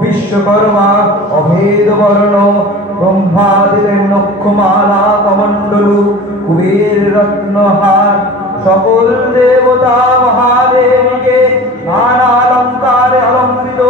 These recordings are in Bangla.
विश्वकर्मा अभेद वर्ण ब्रह्मा दिलेन नक्षमाला कमंडलु कुबेर रत्नहार सकल देवता महादेवीके नाना अलंकारे अलंकृत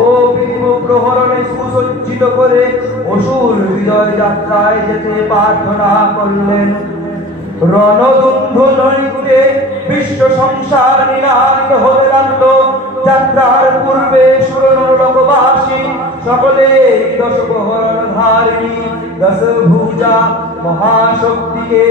ओ विग्रहरणे सुसज्जित करे असुर विजय यात्राय जेते प्रार्थना करलेन रणदुंदु नृत्ये विश्व संसार निनादित होते लागलो যাত্রার পূর্বে সুরনরলোকবাসী সকলে দশগ্রহণধারিণী দশভুজা মহাশক্তিকে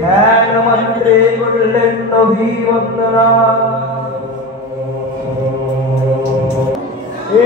ধ্যান মন্ত্রে করলেন অভিবন্দনা।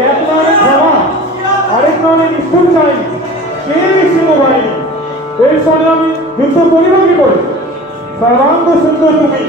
এক নয় ক্ষমা আরেক নয় নিষ্ঠুর চাই সেই সিংহবাহিনী এই সঙ্গে আমি যুদ্ধ করিব কি করে? সর্বাঙ্গ সুন্দর তুমি,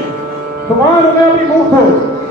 তোমার হলে আমি মুগ্ধ,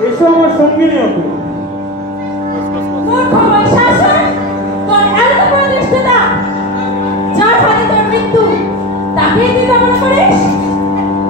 এসো আমার সঙ্গিনী হতো।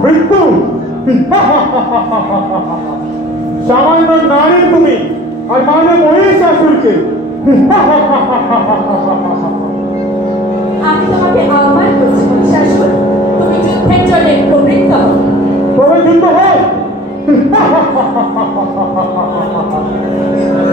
মৃত্যু সামান্য নারী তুমি আর মানে মহিষাসুরকে। আমি তোমাকে আহ্বান করছি মহিষাসুর, তুমি যুদ্ধের জন্য প্রবৃত্ত হও। তবে যুদ্ধ হয়।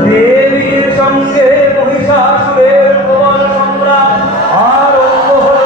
দেবীর সঙ্গে মহিষাসুরের প্রবল সংগ্রাম আরম্ভ হল।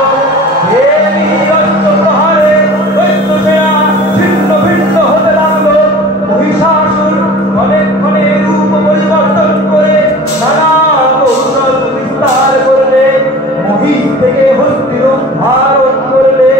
দেবী অস্ত্রপ্রহারে দৈত্যসেনা ছিন্ন ভিন্ন হতে লাগলো। মহিষাসুর ক্ষণে ক্ষণে রূপ পরিবর্তন করে নানা কৌশল বিস্তার করলে। মহিষ থেকে হস্তিরূপ ধারণ করলে,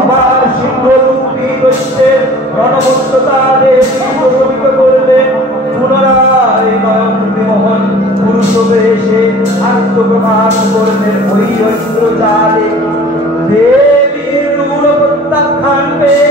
আবার সিংহরূপী দৈত্যের রণবদ্ধতা প্রশমিত করলেন। পুনরায় নয়নবিমোহন পুরুষ বেশে আত্মপ্রকাশ করলেন ওই অস্ত্র জালে। দেবীর রূঢ় প্রত্যাখ্যান পেয়ে